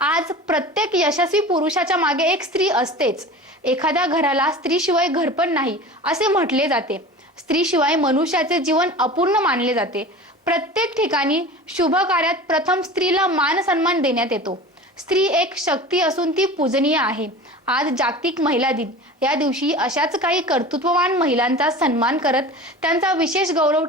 आज प्रत्येक यशस्वी पुरुषाच्या मागे एक स्त्री असतेच। एखाद्या घराला स्त्रीशिवाय घर पण नाही असे म्हटले जाते। स्त्रीशिवाय मनुष्याचे जीवन अपूर्ण मानले जाते। प्रत्येक ठिकाणी शुभ कार्यात प्रथम स्त्रीला मान सन्मान देण्यात येतो। स्त्री एक शक्ती असून ती पूजनीय आहे। आज जागतिक महिला दिन या दिवशी अशाच काही कर्तृत्ववान महिलांचा सन्मान करत त्यांचा विशेष गौरव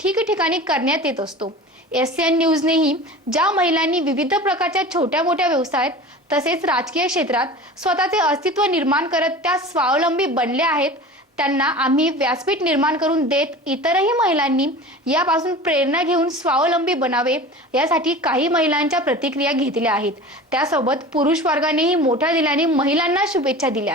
ठिकठिकाणी करण्यात येत असतो। SN न्यूजनेही ज्या महिलांनी विविध प्रकारच्या छोट्या मोठ्या व्यवसायात तसेच राजकीय क्षेत्रात स्वतःचे अस्तित्व निर्माण करत त्या स्वावलंबी बनल्या आहेत, त्यांना आम्ही व्यासपीठ निर्माण करून देत इतरही महिलांनी यापासून प्रेरणा घेऊन स्वावलंबी बनावे यासाठी काही महिलांच्या प्रतिक्रिया घेतल्या आहेत। त्यासोबत पुरुष वर्गानेही मोठ्या दिलाने महिलांना शुभेच्छा दिल्या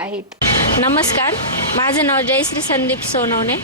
आहेत। नमस्कार, माझं नाव जयश्री संदीप सोनवणे।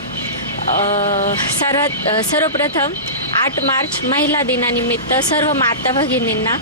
सर्वप्रथम 8 मार्च महिला दिनानिमित्त सर्व माता भगिनींना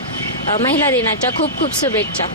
महिला दिनाच्या खूप खूप शुभेच्छा।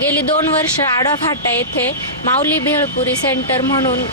गेली 2 वर्ष आडवा फाटा येथे माऊली भेळपुरी सेंटर म्हणून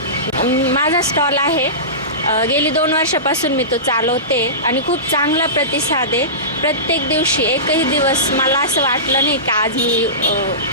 माझा स्टॉल आहे। गेली 2 वर्षापासून मी तो चालवते आणि खूप चांगला प्रतिसाद आहे। प्रत्येक दिवशी एकही दिवस मला असं वाटलं नाही की आज मी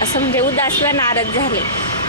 असं म्हणजे उदास वा नाराज झाले।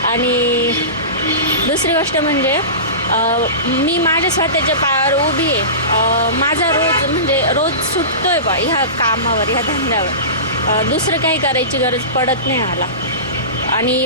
आणि दुसरी गोष्ट म्हणजे मी माझ्या स्वतःच्या पायावर उभी आहे। माझा रोज सुटतोय बा ह्या कामावर, ह्या धंद्यावर। दुसरं काही करायची गरज पडत नाही मला। आणि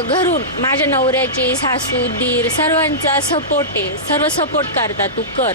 घरून माझ्या नवऱ्याचे, सासू, दीर सर्वांचा सपोर्ट आहे। सर्व सपोर्ट करतात, तू कर।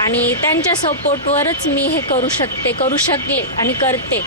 आणि त्यांच्या सपोर्टवरच मी हे करू शकले आणि करते।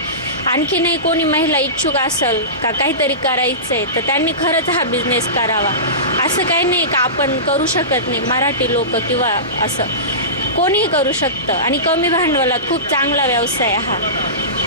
आणखी नाही कोणी महिला इच्छुक असेल का काहीतरी करायचं आहे तर त्यांनी खरंच हा बिझनेस करावा। असं काही नाही का आपण करू शकत नाही, मराठी लोक किंवा असं कोणीही करू शकतं। आणि कमी भांडवलात खूप चांगला व्यवसाय हा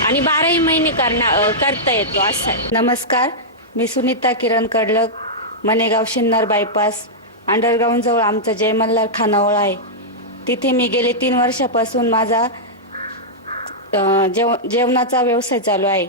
आणि 12ही महिने करता येतो असं आहे। नमस्कार, मी सुनीता किरण कडलक, मनेगाव शिन्नर बायपास अंडरग्राऊंडजवळ आमचं जय मल्हार खानावळ आहे। तिथे मी गेले 3 वर्षापासून माझा जेवणाचा व्यवसाय चालू आहे।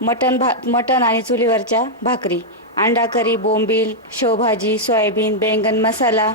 मटण आणि चुलीवरच्या भाकरी, अंडा करी, बोंबील, शेवभाजी, सोयाबीन, बैंगन मसाला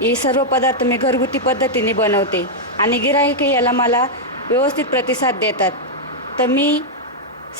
हे सर्व पदार्थ मी घरगुती पद्धतीने बनवते आणि गिराईक याला मला व्यवस्थित प्रतिसाद देतात। तर मी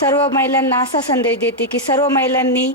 सर्व महिलांना असा संदेश देते की सर्व महिलांनी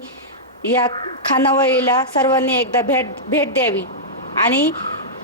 या खानावळीला सर्वांनी एकदा भेट द्यावी आणि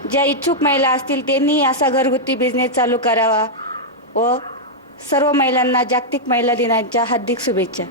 ज्या इच्छुक महिला असतील त्यांनी असा घरगुती बिझनेस चालू करावा। व सर्व महिलांना जागतिक महिला दिनाच्या हार्दिक शुभेच्छा।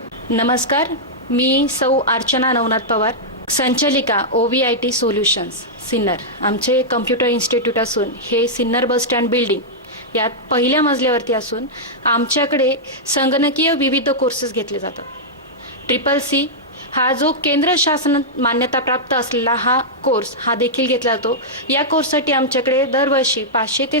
नमस्कार, मी सौ अर्चना नवनाथ पवार, संचालिका OVIT सोल्युशन्स सिन्नर। आमचे कम्प्युटर इन्स्टिट्यूट असून हे सिन्नर बस स्टँड बिल्डिंग यात पहिल्या मजल्यावरती असून आमच्याकडे संगणकीय विविध कोर्सेस घेतले जातात। CCC हा जो केंद्र शासन मान्यता प्राप्त असलेला हा कोर्स हा देखील घेतला जातो। या कोर्ससाठी आमच्याकडे दरवर्षी 500 ते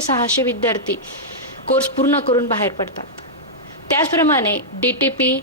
600 विद्यार्थी कोर्स पूर्ण करून बाहेर पडतात। त्याचप्रमाणे DTP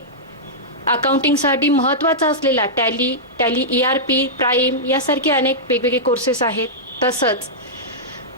अकाउंटिंगसाठी महत्त्वाचा असलेला टॅली ERP प्राईम यासारखे अनेक वेगवेगळे कोर्सेस आहेत। तसंच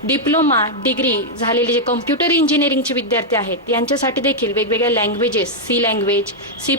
डिप्लोमा डिग्री झालेले जे कम्प्युटर इंजिनिअरिंगचे विद्यार्थी आहेत यांच्यासाठी देखील वेगवेगळ्या लँग्वेजेस, C लँग्वेज, C++,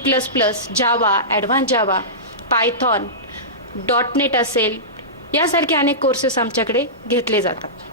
जावा, ॲडव्हान्स जावा, पायथॉन, .NET असेल यासारखे अनेक कोर्सेस आमच्याकडे घेतले जातात।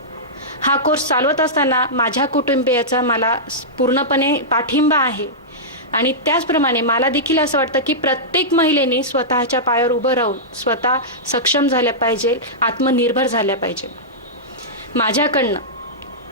हा कोर्स चालवत असताना माझ्या कुटुंबियाचा मला पूर्णपणे पाठिंबा आहे आणि त्याचप्रमाणे मला देखील असं वाटतं की प्रत्येक महिलेने स्वतःच्या पायावर उभं राहून स्वतः सक्षम झाल्या पाहिजे, आत्मनिर्भर झाल्या पाहिजे। माझ्याकडनं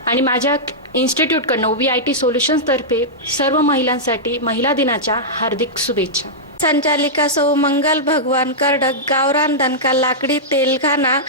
आणि माझ्या इन्स्टिट्यूटकडनं OVIT सोल्युशन्सतर्फे सर्व महिलांसाठी महिला दिनाच्या हार्दिक शुभेच्छा। संचालिका सौ मंगल भगवान कर्डक, गावरान दनका लाकडी, तेलखाना,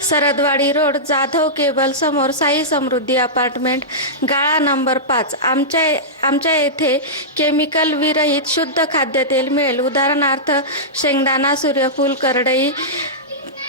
सरदवाडी रोड, जाधव केबल समोर, साई समृद्धी अपार्टमेंट, गाळा नंबर 5। आमच्या येथे केमिकल विरहित शुद्ध खाद्यतेल मिळेल। उदाहरणार्थ शेंगदाणा, सूर्यफूल,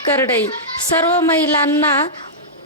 करडई।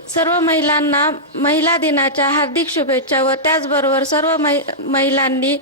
सर्व महिलांना महिला दिनाच्या हार्दिक शुभेच्छा व त्याचबरोबर सर्व महिलांनी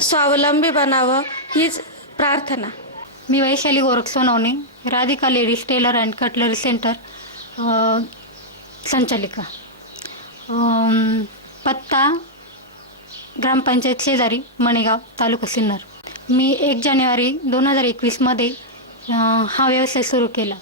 स्वावलंबी बनावं हीच प्रार्थना। मी Vaishali Gorakh Sonawane, Radhika ladies tailor and cutlery centre संचालिका। पत्ता ग्रामपंचायत शेजारी, मणेगाव, तालुका सिन्नर। मी 1 जानेवारी 2021मध्ये हा व्यवसाय सुरू केला।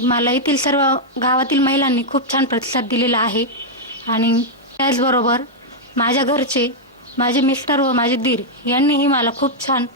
मला येथील सर्व गावातील महिलांनी खूप छान प्रतिसाद दिलेला आहे आणि त्याचबरोबर माझ्या घरचे माझे मिस्टर व माझे दीर यांनीही मला खूप छान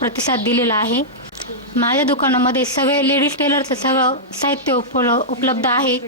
प्रतिसाद दिलेला आहे. माझ्या दुकानामध्ये सगळे लेडीज टेलरचं सगळं साहित्य उपलब्ध आहे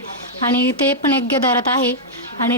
आणि ते पण योग्य दरात आहे आणि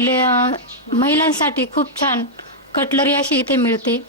महिलांसाठी खूप छान कटलरी अशी इथे मिळते.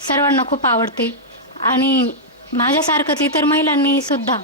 सर्वांना खूप आवडते आणि माझ्यासारखंच इतर महिलांनी सुद्धा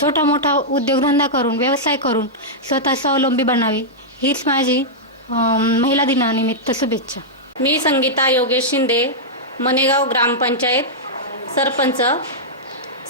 छोटा मोठा उद्योगधंदा करून व्यवसाय करून स्वतः स्वावलंबी बनावे हीच माझी महिला दिनानिमित्त शुभेच्छा. मी संगीता योगेश शिंदे, मनेगाव ग्रामपंचायत सरपंच.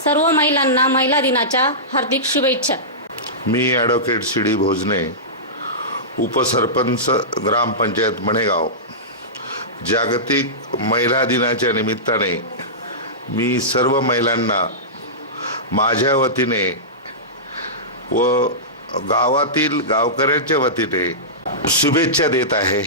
सर्व महिलांना महिला दिनाच्या हार्दिक शुभेच्छा. मी ॲडव्होकेट सी डी भोजने, उपसरपंच ग्रामपंचायत मणेगाव. जागतिक महिला दिनाच्या निमित्ताने मी सर्व महिलांना माझ्या वतीने व गावातील गावकऱ्यांच्या वतीने शुभेच्छा देत आहे.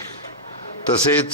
तसेच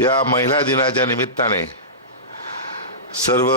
या महिला दिनाच्या निमित्ताने सर्व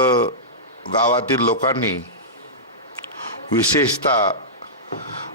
गावातील लोकांनी, विशेषतः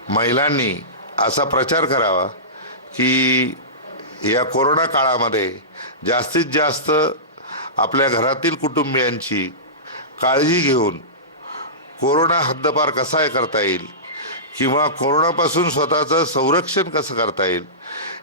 महिलांनी असा प्रचार करावा की या कोरोना काळामध्ये जास्तीत जास्त आपल्या घरातील कुटुंबियांची काळजी घेऊन कोरोना हद्दपार कसा करता येईल किंवा कोरोनापासून स्वतःचं संरक्षण कसं करता येईल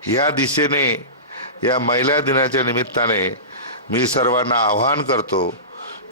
ह्या दिशेने या महिला दिनाच्या निमित्ताने मी सर्वांना आवाहन करतो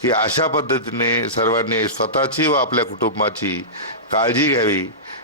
की अशा पद्धतीने सर्वांनी स्वतःची व आपल्या कुटुंबाची काळजी घ्यावी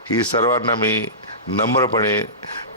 ही सर्वांना मी नम्रपणे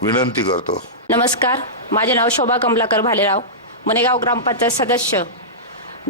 विनंती करतो. नमस्कार, माझे नाव शोभा कमलाकर भालेराव, मनेगाव ग्रामपंचायत सदस्य.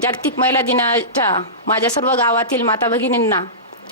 जागतिक महिला दिनाच्या माझ्या सर्व गावातील माता भगिनींना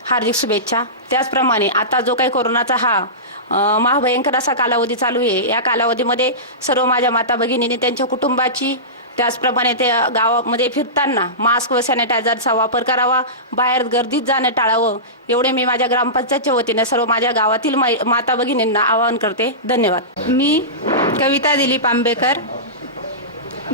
हार्दिक शुभेच्छा. त्याचप्रमाणे आता जो काही कोरोनाचा हा महाभयंकर असा कालावधी चालू आहे, या कालावधीमध्ये सर्व माझ्या माता भगिनींनी त्यांच्या कुटुंबाची, त्याचप्रमाणे ते गावामध्ये फिरताना मास्क व सॅनिटायझरचा वापर करावा, बाहेर गर्दीत जाणं टाळावं, एवढे मी माझ्या ग्रामपंचायतच्या वतीने सर्व माझ्या गावातील माता भगिनींना आवाहन करते. धन्यवाद. मी कविता दिलीप आंबेकर,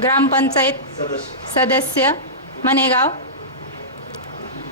ग्रामपंचायत सदस्य मनेगाव.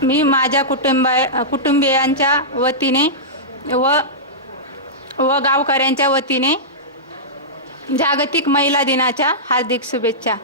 मी माझ्या कुटुंबियांच्या वतीने व गावकऱ्यांच्या वतीने जागतिक महिला दिनाच्या हार्दिक शुभेच्छा.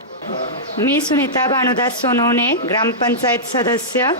मी सुनीता भानुदास सोनवणे, ग्रामपंचायत सदस्य.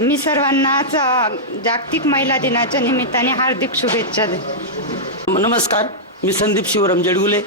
मी सर्वांनाच जागतिक महिला दिनाच्या निमित्ताने हार्दिक शुभेच्छा देते. नमस्कार, मी संदीप शिवराम जेडगुले,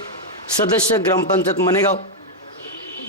सदस्य ग्रामपंचायत मनेगाव.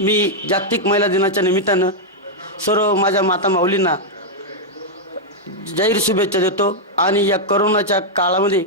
मी जागतिक महिला दिनाच्या निमित्तानं सर्व माझ्या माता माऊलींना जाहीर शुभेच्छा देतो आणि या कोरोनाच्या काळामध्ये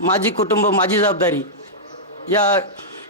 माझी कुटुंब माझी जबाबदारी या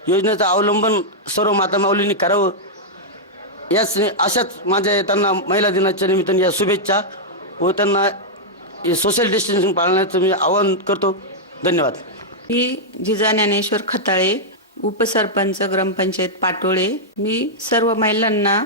योजनेचं अवलंबन सर्व माता माऊलींनी करावं, याच अशाच माझ्या त्यांना महिला दिनाच्या निमित्ताने या शुभेच्छा व त्यांना सोशल डिस्टन्सिंग पाळण्याचं मी आवाहन करतो. धन्यवाद. मी जिजा ज्ञानेश्वर खताळे, उपसरपंच ग्रामपंचायत पाटोळे. मी सर्व महिलांना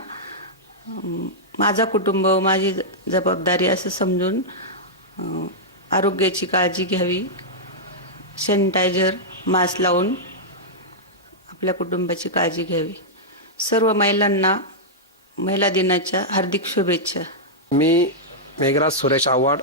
माझा कुटुंब माझी जबाबदारी असं समजून आरोग्याची काळजी घ्यावी, सॅनिटायझर मास्क लावून आपल्या कुटुंबाची काळजी घ्यावी. सर्व महिलांना महिला दिनाच्या हार्दिक शुभेच्छा. मी मेघराज सुरेश आव्हाड,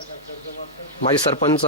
माजी सरपंच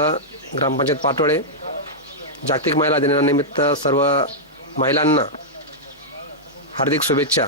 ग्रामपंचायत पाटोळे. जागतिक महिला दिनानिमित्त सर्व महिलांना हार्दिक शुभेच्छा.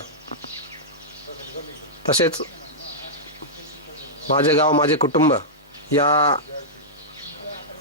तसेच माझे गाव माझे कुटुंब या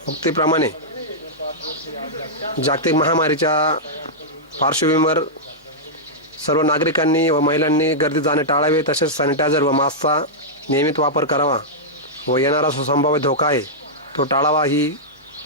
उक्तीप्रमाणे जागतिक महामारीच्या पार्श्वभूमीवर सर्व नागरिकांनी व महिलांनी गर्दीत जाणे टाळावे, तसेच सॅनिटायझर व मास्कचा नियमित वापर करावा व येणारा संभाव्य धोका आहे तो टाळावा ही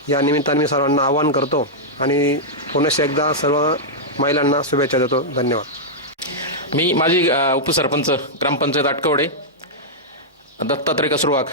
या निमित्ताने मी सर्वांना आवाहन करतो आणि पुनश्च एकदा सर्व महिलांना शुभेच्छा देतो. धन्यवाद. मी माझी उपसरपंच ग्रामपंचायत आटकवडे दत्तात्रय कसुरवाग.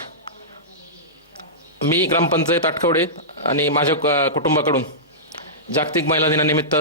मी ग्रामपंचायत आटकवडे आणि माझ्या कुटुंबाकडून जागतिक महिला दिनानिमित्त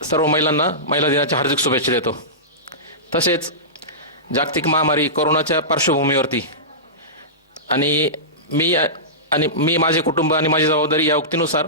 सर्व महिलांना महिला दिनाच्या हार्दिक शुभेच्छा देतो. तसेच जागतिक महामारी कोरोनाच्या पार्श्वभूमीवरती आणि मी माझे कुटुंब आणि माझी जबाबदारी या उक्तीनुसार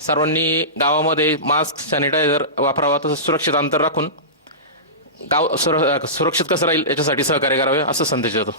सर्वांनी गावामध्ये मास्क सॅनिटायझर वापरावा, तसंच सुरक्षित अंतर राखून गाव सुरक्षित कसं राहील याच्यासाठी सहकार्य करावे असं संदेश देतो.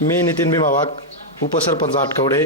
मी नितीन भीमा वाघ, उपसरपंच आटकवडे.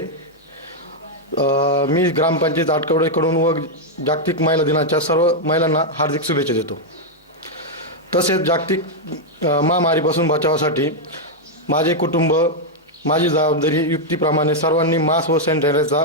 मी ग्रामपंचायत आटकवडेकडून व जागतिक महिला दिनाच्या सर्व महिलांना हार्दिक शुभेच्छा देतो. तसेच जागतिक महामारीपासून बचावासाठी माझे कुटुंब, माझी जबाबदारी युक्तीप्रमाणे सर्वांनी मास्क व सॅनिटायझरचा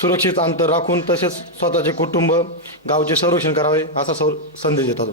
सुरक्षित अंतर राखून तसेच स्वतःचे कुटुंब, गावचे संरक्षण करावे असा संदेश देतात.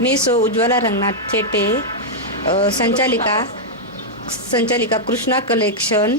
मी उज्ज्वला रंगनाथ चेटे, संचालिका Krishna collection,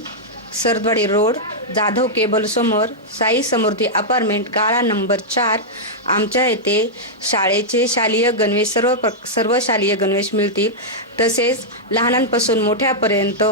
Saradwadi road, Jadhav cable समोर, साई समृद्धी अपार्टमेंट, गाळा नंबर 4. आमच्या येथे शाळेचे शालेय गणवेश सर्व शालेय गणवेश मिळतील. तसेच लहानांपासून मोठ्यापर्यंत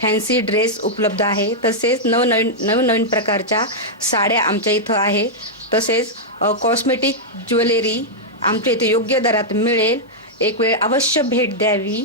फॅन्सी ड्रेस उपलब्ध आहे. तसेच नवनवीन प्रकारच्या साड्या आमच्या इथं आहे. तसेच कॉस्मेटिक ज्वेलरी आमच्या इथे योग्य दरात मिळेल. एक वेळ अवश्य भेट द्यावी.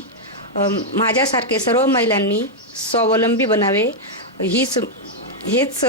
माझ्यासारखे सर्व महिलांनी स्वावलंबी बनावे हेच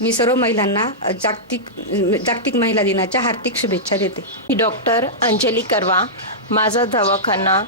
मी सर्व महिलांना जागतिक महिला दिनाच्या हार्दिक शुभेच्छा देते. मी डॉक्टर अंजली करवा. माझा दवाखाना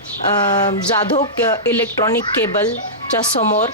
जाधव इलेक्ट्रॉनिक केबलच्या समोर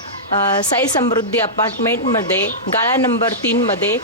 साई समृद्धी अपार्टमेंटमध्ये गाळा नंबर 3मध्ये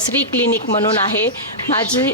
श्री क्लिनिक म्हणून आहे.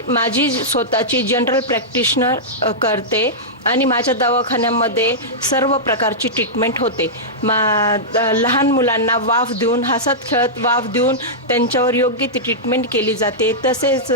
माझी स्वतःची जनरल प्रॅक्टिशनर करते आणि माझ्या दवाखान्यामध्ये सर्व प्रकारची ट्रीटमेंट होते. लहान मुलांना वाफ देऊन, हसत खेळत वाफ देऊन त्यांच्यावर योग्य ती ट्रीटमेंट केली जाते. तसेच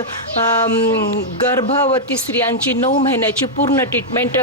गर्भवती स्त्रियांची 9 महिन्याची पूर्ण ट्रीटमेंट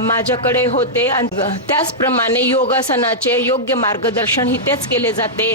माझ्याकडे होते. आणि त्याचप्रमाणे योगासनाचे योग्य मार्गदर्शन इथेच केले जाते.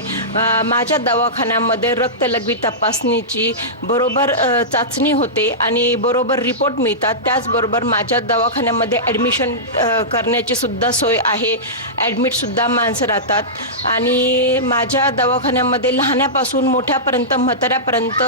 माझ्या दवाखान्यामध्ये रक्तलघवी तपासणीची बरोबर चाचणी होते आणि बरोबर रिपोर्ट मिळतात. त्याचबरोबर माझ्या दवाखान्यामध्ये ॲडमिशन करण्याची सुद्धा सोय आहे. ॲडमिटसुद्धा माणसं राहतात आणि माझ्या दवाखान्यामध्ये लहानापासून मोठ्यापर्यंत म्हाताऱ्यापर्यंत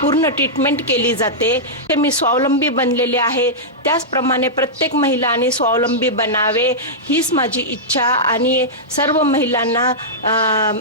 पूर्ण ट्रीटमेंट केली जाते. ते मी स्वावलंबी बनलेले आहे. त्याचप्रमाणे प्रत्येक महिलाने स्वावलंबी बनावे हीच माझी इच्छा आणि सर्व महिलांना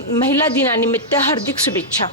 महिला दिनानिमित्त हार्दिक शुभेच्छा.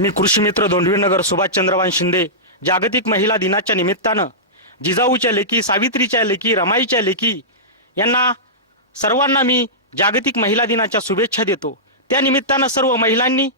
मी कृषी मित्र दोंडवीनगर सुभाष चंद्रवान शिंदे. जागतिक महिला दिनाच्या निमित्तानं जिजाऊच्या लेकी, सावित्रीच्या लेकी, रमाईच्या लेकी यांना सर्वांना मी जागतिक महिला दिनाच्या शुभेच्छा देतो. त्या निमित्तानं सर्व महिलांनी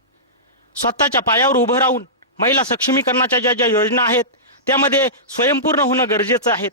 स्वतःच्या पायावर उभं राहून महिला सक्षमीकरणाच्या ज्या योजना आहेत त्यामध्ये स्वयंपूर्ण होणं गरजेचं आहे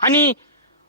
आणि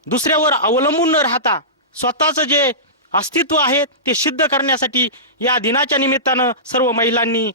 दुसऱ्यावर अवलंबून न राहता स्वतःचं जे अस्तित्व आहे ते सिद्ध करण्यासाठी या दिनाच्या निमित्तानं सर्व महिलांनी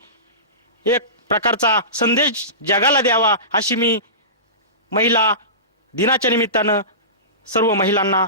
एक प्रकारचा संदेश जगाला द्यावा अशी मी महिला दिनाच्या निमित्तानं सर्व महिलांना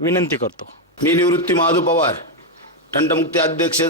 विनंती करतो. मी निवृत्ती महादू पवार, तंटमुक्ती अध्यक्ष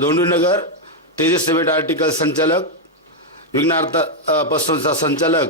दोंडूनगर, तेजस आर्टिकल संचालक, विघ्नार्थ पसंतचा संचालक.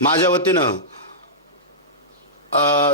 माझ्या वतीनं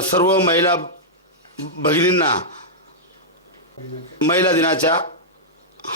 सर्व महिला भगिनींना महिला दिनाच्या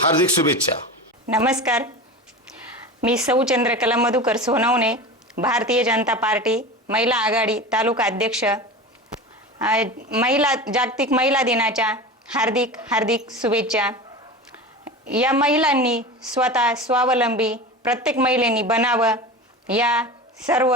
हार्दिक शुभेच्छा. नमस्कार, मी सौ चंद्रकला मधुकर सोनवणे, भारतीय जनता पार्टी महिला आघाडी तालुका अध्यक्ष. जागतिक महिला दिनाच्या हार्दिक शुभेच्छा. या महिलांनी स्वतः स्वावलंबी प्रत्येक महिलेनी बनावं. या सर्व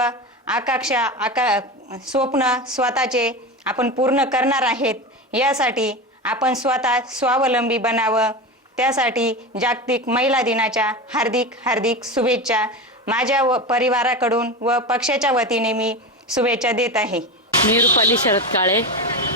स्वप्न स्वतःचे आपण पूर्ण करणार आहेत. यासाठी आपण स्वतः स्वावलंबी बनावं. त्यासाठी जागतिक महिला दिनाच्या हार्दिक शुभेच्छा. माझ्या परिवाराकडून व पक्षाच्या वतीने मी शुभेच्छा देत आहे. मी रुपाली शरद काळे,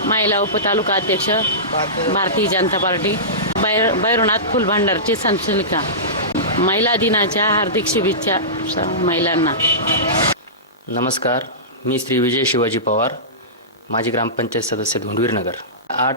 महिला उपतालुका अध्यक्ष, भारतीय जनता पार्टी, भैरवनाथ फुलभांडारची संचालिका. महिला दिनाच्या हार्दिक शुभेच्छा महिलांना. नमस्कार, मी श्री विजय शिवाजी पवार, माजी ग्रामपंचायत सदस्य धोंडवीरनगर. 8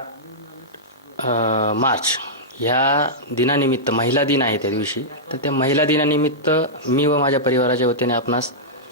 मार्च ह्या दिनानिमित्त महिला दिन आहे त्या दिवशी, तर त्या महिला दिनानिमित्त मी व माझ्या परिवाराच्या वतीने आपणास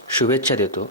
शुभेच्छा देतो.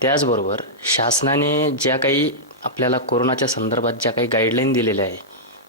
त्याचबरोबर शासनाने ज्या काही आपल्याला कोरोनाच्या संदर्भात ज्या काही गाईडलाईन दिलेल्या आहे,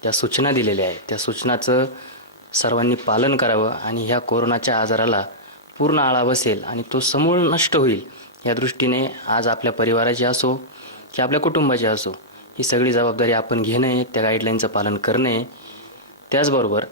ज्या सूचना दिलेल्या आहेत, त्या सूचनाचं सर्वांनी पालन करावं आणि ह्या कोरोनाच्या आजाराला पूर्ण आळा बसेल आणि तो समूळ नष्ट होईल या दृष्टीने आज आपल्या परिवाराची असो की आपल्या कुटुंबाची असो ही सगळी जबाबदारी आपण घेणं, त्या गाईडलाईनचं पालन करणे. त्याचबरोबर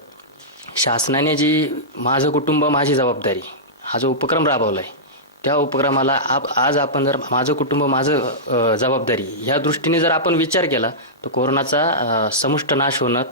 शासनाने जी माझं कुटुंब माझी जबाबदारी हा जो उपक्रम राबवला आहे त्या उपक्रमाला आज आपण जर माझं कुटुंब माझं जबाबदारी ह्या दृष्टीने जर आपण विचार केला तर कोरोनाचा समुष्ट नाश होणं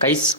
काहीच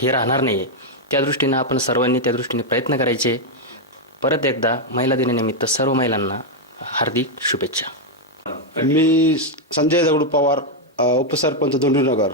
हे राहणार नाही. त्या दृष्टीनं आपण सर्वांनी त्या दृष्टीने प्रयत्न करायचे. परत एकदा महिला दिनानिमित्त सर्व महिलांना हार्दिक शुभेच्छा. मी संजय दगडू पवार, उपसरपंच दोंडीनगर.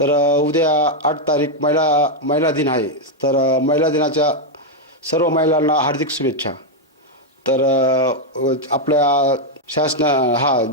तर उद्या 8 तारीख महिला दिन आहे. तर महिला दिनाच्या सर्व महिलांना हार्दिक शुभेच्छा. तर आपल्या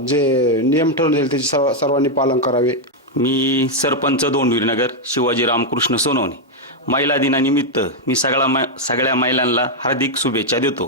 जे नियम ठरवून दिले त्याचे सर्वांनी पालन करावे. मी सरपंच दोंडवीरनगर शिवाजी रामकृष्ण सोनवणे. महिला दिनानिमित्त मी सगळ्या महिलांना हार्दिक शुभेच्छा देतो.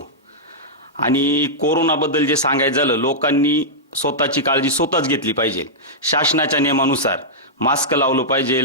आणि कोरोनाबद्दल जे सांगायचं झालं, लोकांनी स्वतःची काळजी स्वतःच घेतली पाहिजे. शासनाच्या नियमानुसार मास्क लावलं पाहिजे,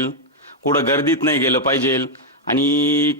कुठं गर्दीत नाही गेलं पाहिजे, आणि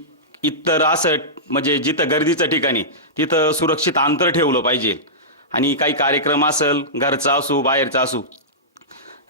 इतर असं म्हणजे जिथं गर्दीचं ठिकाणी तिथं सुरक्षित अंतर ठेवलं पाहिजे. आणि काही कार्यक्रम असेल, घरचा असो बाहेरचा असो,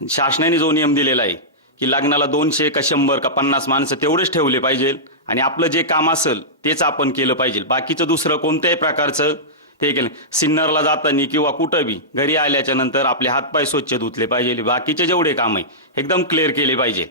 शासनाने जो नियम दिलेला आहे की लग्नाला 200 का 100 का 50 माणसं तेवढेच ठेवले पाहिजे. आणि आपलं जे काम असेल तेच आपण केलं पाहिजे. बाकीचं दुसरं कोणत्याही प्रकारचं ते केलं. सिन्नरला जाताना किंवा कुठं बी घरी आल्याच्या नंतर आपले हातपाय स्वच्छ धुतले पाहिजे. बाकीचे जेवढे काम आहे एकदम क्लिअर केले पाहिजे.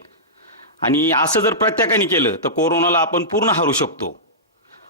आणि असं जर प्रत्येकाने केलं तर कोरोनाला आपण पूर्ण हरू शकतो.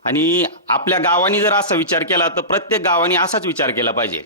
आणि आपल्या गावानी जर असा विचार केला तर प्रत्येक गावाने असाच विचार केला पाहिजे.